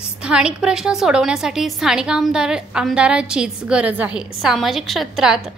स्थानिक प्रश्न सोडवण्यासाठी स्थानिक आमदाराचीच गरज आहे। सामाजिक क्षेत्रात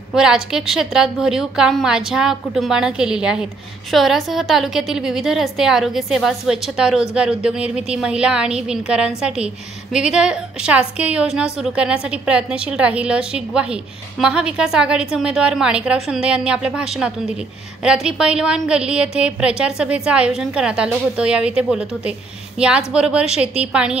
व राजकीय क्षेत्रात भरीव काम माझ्या कुटुंबाने केलेले आहेत। शहरासह तालुक्यातील विविध रस्ते, आरोग्य सेवा, स्वच्छता, रोजगार, उद्योग निर्मिती, महिला आणि विणकरांसाठी विविध शासकीय योजना सुरू करण्यासाठी प्रयत्नशील राहील, अशी ग्वाही महाविकास आघाडीचे उमेदवार माणिकराव शिंदे यांनी आपल्या भाषणातून दिली। रात्री पैलवान गल्ली येथे प्रचार सभेचे आयोजन करण्यात आलं होतं। यावेळी ते बोलत होते। याचबरोबर शेती, पाणी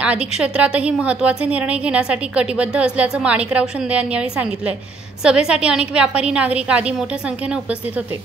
आदी क्षेत्रातही महत्त्वाचे निर्णय घेण्यासाठी कटिबद्ध असल्याचं माणिकराव शिंदे यांनी यावेळी सांगितलंय। सभेसाठी अनेक व्यापारी, नागरिक आदी मोठ्या संख्येने उपस्थित होते।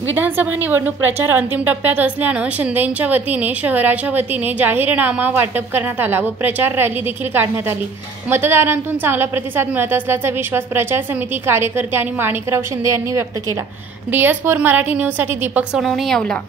विधानसभा निवडणूक प्रचार अंतिम टप्प्यात असल्यानं शिंदेंच्या वतीने शहराच्या वतीने जाहीरनामा वाटप करण्यात आला व प्रचार रॅली देखील काढण्यात आली। मतदारांतून चांगला प्रतिसाद मिळत असल्याचा विश्वास प्रचार समिती, कार्यकर्ते आणि माणिकराव शिंदे यांनी व्यक्त केला। DS4 मराठी न्यूजसाठी दीपक सोनवणे येवला।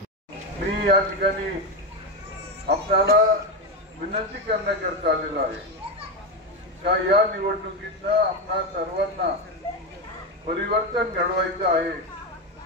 मी या ठिकाणी आपल्याला विनंती करण्याकरता आलेलो आहे का या निवडणुकीतनं आपल्या सर्वांना परिवर्तन घडवायचं आहे।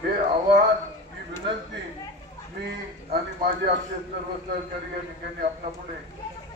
हे आवाहन, ही विनंती मी आणि माझे आमचे सर्व सहकारी या ठिकाणी आपल्यापुढे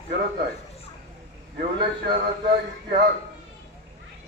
करत आहे। येवले शहराचा इतिहास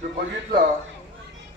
जर बघितला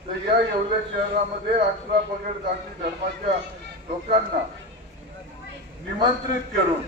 तर या येवले शहरामध्ये 18 पगड जाती धर्माच्या लोकांना निमंत्रित करून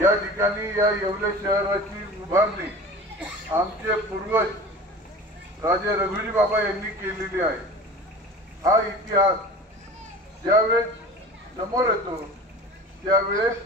या ठिकाणी या येवले शहराची उभारणी आमचे पूर्वज राजे रघुजी बाबा यांनी केलेली आहे। हा इतिहास ज्यावेळेस समोर येतो त्यावेळेस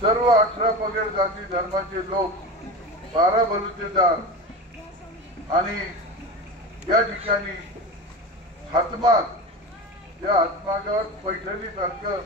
सर्व 18 पगड जाती धर्माचे लोक, 12 बलुतेदार आणि या ठिकाणी हातमाग, या हातमागावर पैठणी सारखं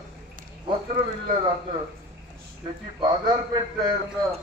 वस्त्र विणलं जातं, त्याची बाजारपेठ तयार होणं,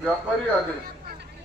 व्यापारी आले,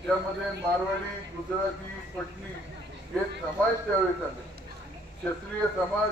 त्यामध्ये मारवाडी, गुजराती, पटनी हे समाज त्यावेळेस आले। क्षत्रिय समाज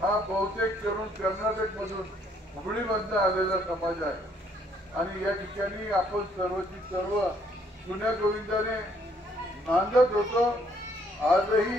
हा बहुतेक करून कर्नाटक मधून, हुबळीमधून आलेला समाज आहे आणि या ठिकाणी आपण सर्वची सर्व जुन्या गोविंदाने नांदत होतो। आजही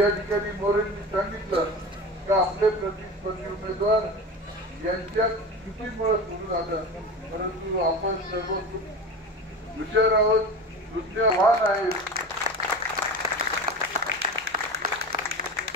या ठिकाणी मोरेंनी सांगितलं का आपले प्रतिस्पर्धी उमेदवार यांच्या कृतीमुळे सुरू झालं, परंतु आपण सर्व हुशार आहोत, विद्यावान आहेत।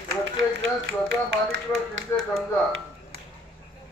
प्रत्येक जण स्वतः माणिकराव शिंदे समजा,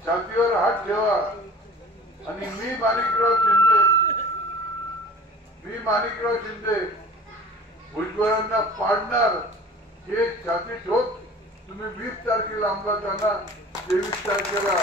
छातीवर हात ठेवा आणि मी माणिकराव शिंदे भुजबळांना पाडणार हे छाती ठोक तुम्ही 20 तारखेला अंमलात आणा। 23 तारखेला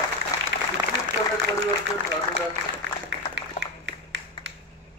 निश्चितपणे परिवर्तन झालेलं आहे।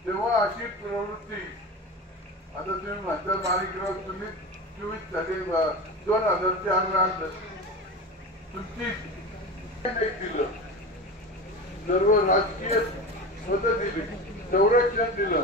तेव्हा अशी प्रवृत्ती आता तुम्ही म्हणता माणिकराव तुम्ही 24 तारीख 2004 तुमची दिलं, सर्व राजकीय मत दिली, संरक्षण दिलं,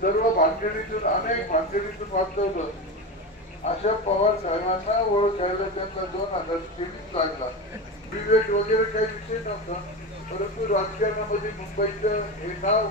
सर्व भानगडीतून अनेक भानगडीतून वाचवलं। अशा पवार साहेबांना ओळखायला त्यांना 2023 लागला। विवेक वगैरे काही विषय नव्हता, परंतु राजकारणामध्ये मुंबईचं हे नाव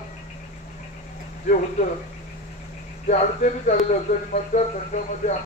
जे होतं ते अडचणीत आलेलं होतं आणि मतदारसंघामध्ये